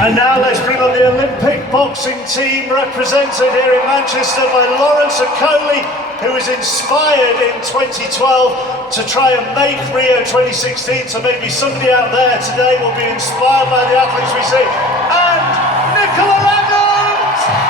And now let's bring on the Olympic boxing team, represented here in Manchester by Lawrence Okoli, who was inspired in 2012 to try and make Rio 2016. So maybe somebody out there today will be inspired by the athletes we see. And Nicola Adams!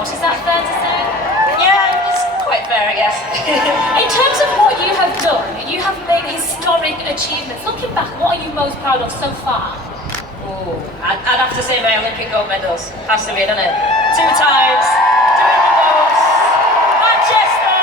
Is that fair to say? Yeah, it's quite fair, I guess. In terms of what you have done, you have made historic achievements. Looking back, what are you most proud of so far? Ooh, I'd have to say my Olympic gold medals. Has to be, doesn't it? 2 times, doing the most. Manchester!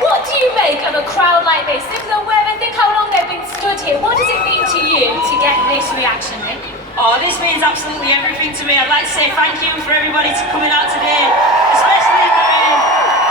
What do you make of a crowd like this? Think how long they've been stood here. What does it mean to you to get this reaction, Nick? Oh, this means absolutely everything to me. I'd like to say thank you for everybody coming out today, especially in the rain.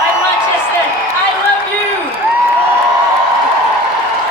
I'm Manchester. I love you.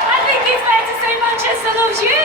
I think it's fair to say Manchester loves you.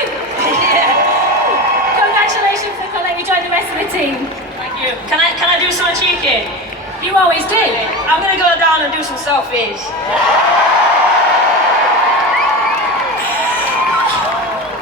Yeah. Congratulations, Nicola. Let me join the rest of the team. Thank you. Can I do something cheeky? You always do. I'm gonna go down and do some selfies.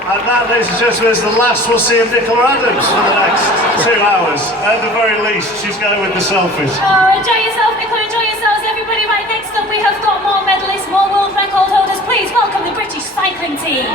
And that, ladies and gentlemen, is the last we'll see of Nicola Adams for the next 2 hours. At the very least, she's going with the selfies. Oh, enjoy yourself, Nicola, enjoy yourselves. Everybody, right next up, we have got more medalists, more world record holders. Please welcome the British cycling team.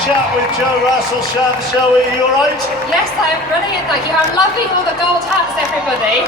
Chat with Joe Russell, shall we? Are you alright? Yes, I'm brilliant, thank you. I'm loving all the gold hats, everybody.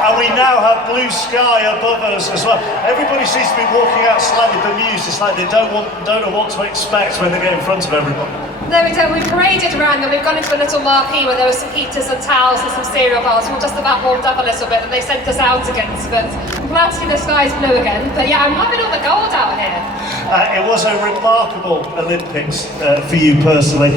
And we now have blue sky above us as well. Everybody seems to be walking out slightly bemused. It's like they don't know what to expect when they get in front of everyone. No, we don't. We've paraded around and we've gone into a little marquee where there were some heaters and towels and some cereal bars. We're just about warmed up a little bit and they sent us out again. But I'm glad to see the skies blue again. But yeah, I'm loving all the gold out here. It was a remarkable Olympics for you personally.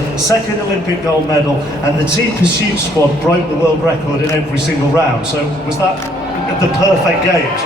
Second Olympic gold medal, and the team pursuit squad broke the world record in every single round. So was that the perfect gauge?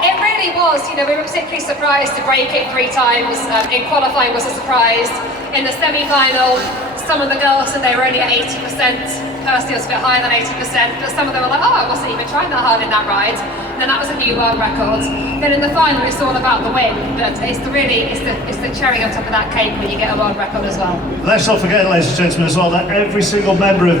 It really was. You know, we were particularly surprised to break it 3 times. In qualifying was a surprise. In the semi-final, some of the girls said they were only at 80%. Personally, it was a bit higher than 80%, but some of them were like, oh, I wasn't even trying that hard in that ride. And then that was a new world record. Then in the final, it's all about the win, but it's the cherry on top of that cake when you get a world record as well. Let's not forget, ladies and gentlemen, as well, that every single member of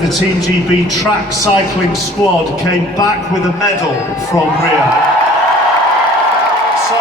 the Team GB track cycling squad came back with a medal from Rio. So,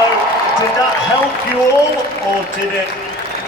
did that help you all, or did it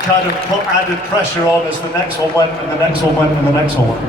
kind of put added pressure on as the next one went, and the next one went, and the next one went?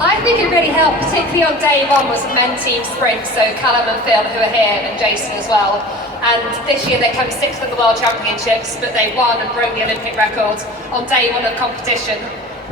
I think it really helped, particularly on day 1 was the men's team sprint, so Callum and Phil who are here, and Jason as well. And this year they came 6th at the World Championships, but they won and broke the Olympic record on day 1 of competition.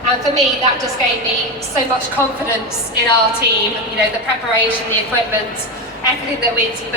And for me, that just gave me so much confidence in our team, you know, the preparation, the equipment, everything that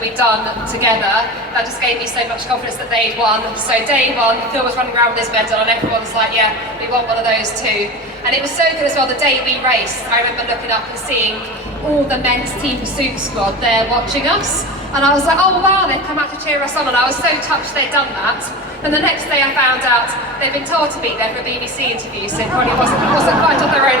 we'd done together. That just gave me so much confidence that they'd won. So day 1, Phil was running around with his medal and everyone's like, yeah, we won one of those too. And it was so good as well, the day we raced, I remember looking up and seeing all the men's team pursuit squad there watching us. And I was like, oh wow, they've come out to cheer us on, and I was so touched they'd done that. And the next day I found out they'd been told to be there for a BBC interview, so it probably wasn't quite of their own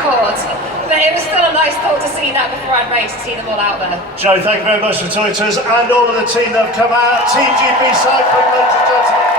accord. But it was still a nice thought to see that before I'd raced, to see them all out there. Joe, thank you very much for talking to us, and all of the team that have come out. Team GB Cycling, ladies and gentlemen.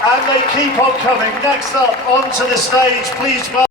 And they keep on coming. Next up, onto the stage, please welcome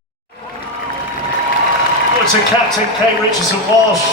to Captain Kate Richardson-Walsh.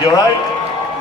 You alright?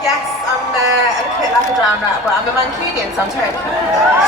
Yes, I'm a bit like a drown rat, but I'm a Mancunian, so I'm totally fine.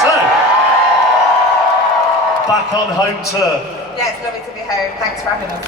So, back on home turf. Yeah, it's lovely to be home. Thanks for having us.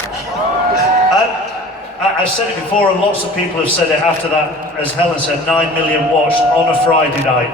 I've said it before, and lots of people have said it after that, as Helen said, 9 million watched on a Friday night.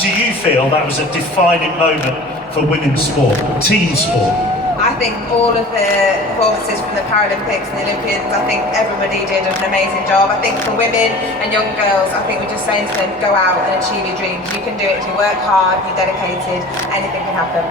Do you feel that was a defining moment for women's sport, team sport? I think all of the performances from the Paralympics and the Olympians, I think everybody did an amazing job. I think for women and young girls, I think we're just saying to them, go out and achieve your dreams. You can do it if you work hard, you're dedicated, anything can happen.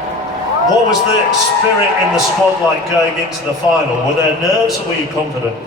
What was the spirit in the squad like going into the final? Were there nerves or were you confident?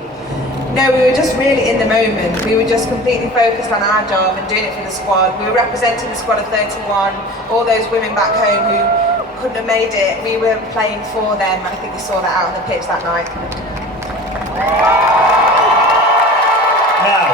No, we were just really in the moment. We were just completely focused on our job and doing it for the squad. We were representing the squad of 31, all those women back home who couldn't have made it. We were playing for them, and I think we saw that out on the pitch that night. Now,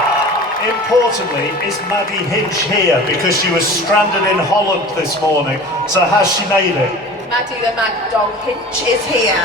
importantly, is Maddie Hinch here? Because she was stranded in Holland this morning. So has she made it? Maddie the Mad Dog Hinch is here.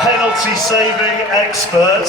Penalty saving expert,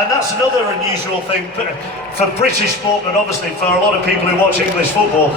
and that's another unusual thing for British sport, but obviously for a lot of people who watch English football.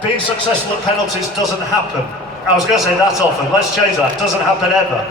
Being successful at penalties doesn't happen. I was going to say that often. Let's change that. Doesn't happen ever.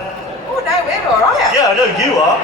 Oh no, we're all right. Yeah, I know you are.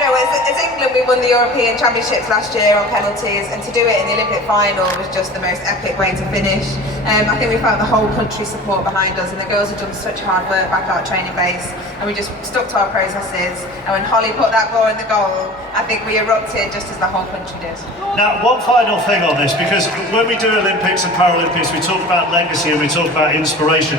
No, as England, we won the European Championships last year on penalties, and to do it in the Olympic final was just the most epic way to finish. I think we felt the whole country support behind us, and the girls have done such hard work back at our training base, and we just stuck to our processes. And when Holly put that ball in the goal, I think we erupted just as the whole country did. Now, one final thing on this, because when we do Olympics and Paralympics, we talk about legacy and we talk about inspiration,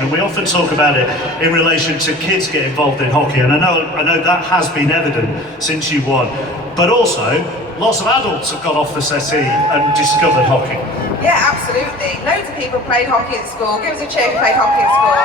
and we often talk about it in relation to kids getting involved in hockey. And I know that has been evident since you won, but also lots of adults have got off the settee and discovered hockey. Yeah, absolutely. Loads of people played hockey at school. Give us a cheer who played hockey at school.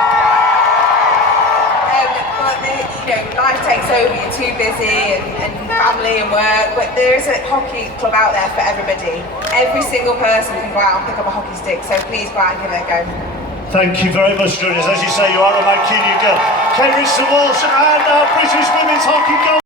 But life takes over. You're too busy and family and work. But there is a hockey club out there for everybody. Every single person can go out and pick up a hockey stick. So please go out and give it a go. Thank you very much, joining us. As you say, you are a Mancunian girl. Kerry Walsh and our British women's hockey goal.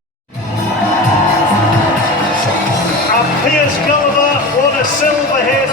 Piers Gulliver won a silver here.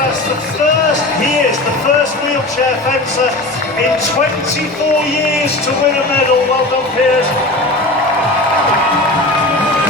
He is the first wheelchair fencer in 24 years to win a medal. Well done, Piers.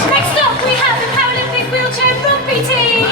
Next up, we have the Paralympic wheelchair rugby team.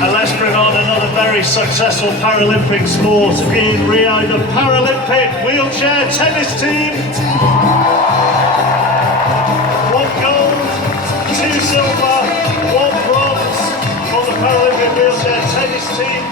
And let's bring on another very successful Paralympic sport in Rio, the Paralympic wheelchair tennis team. 1 gold, 2 silver, 1 bronze for the Paralympic wheelchair tennis team.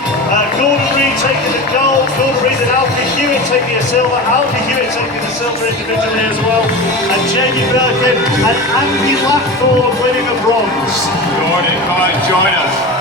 Gordon Reid taking the gold, Gordon Reid and Alfie Hewitt taking a silver, Alfie Hewitt taking the silver individually as well, and Jamie Birkin and Andy Lackthorne winning a bronze. Gordon, come out and join us.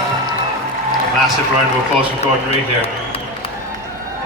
Massive round of applause for Gordon Reid here.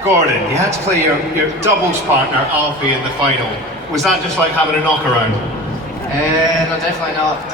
Gordon, you had to play your doubles partner, Alfie, in the final. Was that just like having a knock-around? No, definitely not.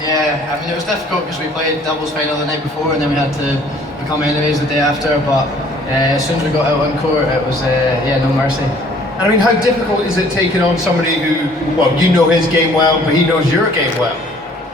Yeah, I mean, it was difficult because we played doubles final the night before and then we had to become enemies the day after, but as soon as we got out on court, it was, no mercy. And I mean, how difficult is it taking on somebody who, well, you know his game well, but he knows your game well?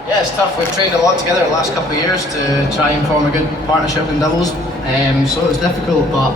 Yeah, it's tough. We've trained a lot together the last couple of years to try and form a good partnership in doubles. So it was difficult, but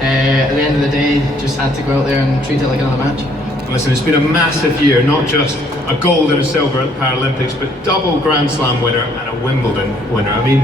at the end of the day, just had to go out there and treat it like another match. Listen, it's been a massive year, not just a gold and a silver at the Paralympics, but double Grand Slam winner and a Wimbledon winner. I mean,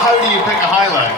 how do you pick a highlight?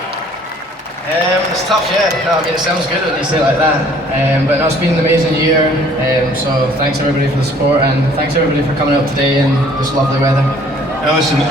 It's tough, yeah. No, I mean, it sounds good when you say it like that. But no, it's been an amazing year. So thanks everybody for the support and thanks everybody for coming out today in this lovely weather. Now listen, the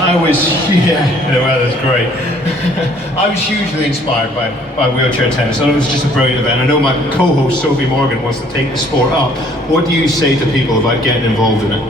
weather's great. I was hugely inspired by wheelchair tennis. I thought it was just a brilliant event. I know my co-host Sophie Morgan wants to take the sport up. What do you say to people about getting involved in it?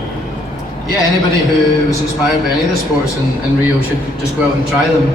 Yeah, anybody who was inspired by any of the sports in Rio should just go out and try them.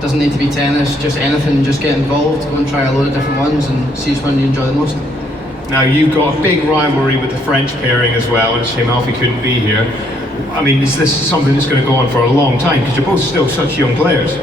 Doesn't need to be tennis, just anything, just get involved, go and try a load of different ones and see which one you enjoy the most. Now you've got a big rivalry with the French pairing as well, and it's a shame Alfie couldn't be here. I mean, is this something that's going to go on for a long time, because you're both still such young players?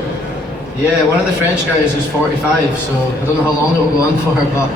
Yeah, one of the French guys is 45, so I don't know how long it will go on for, but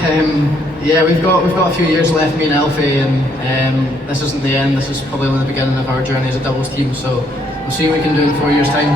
Yeah, we've got a few years left, me and Alfie, and this isn't the end. This is probably only the beginning of our journey as a doubles team. So we'll see what we can do in 4 years' time.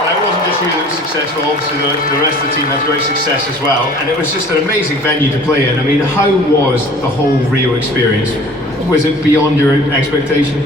Well, it wasn't just you that was successful. Obviously, the rest of the team had great success as well, and it was just an amazing venue to play in. I mean, how was the whole Rio experience? Was it beyond your expectation?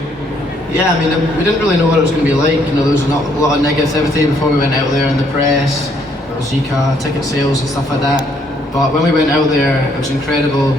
Yeah, I mean, we didn't really know what it was going to be like. You know, there was a lot of negativity before we went out there in the press. There was Zika, ticket sales and stuff like that. But when we went out there, it was incredible.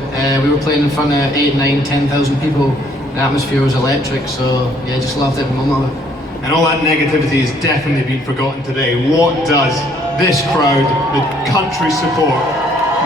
We were playing in front of 8, 9, 10,000 people. The atmosphere was electric, so yeah, just loved every moment of it. And all that negativity has definitely been forgotten today. What does this crowd, the country support,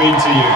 mean to you?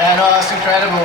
Yeah, no, that's incredible.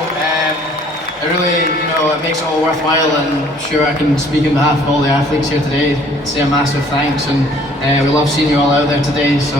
It really, you know, it makes it all worthwhile, and I'm sure I can speak on behalf of all the athletes here today, say a massive thanks, and we love seeing you all out there today, so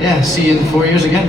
yeah, see you in 4 years again.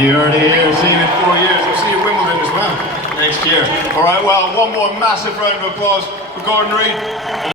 You heard it here, see you in 4 years. We'll see you at Wimbledon as well next year. All right, well, one more massive round of applause for Gordon Reid.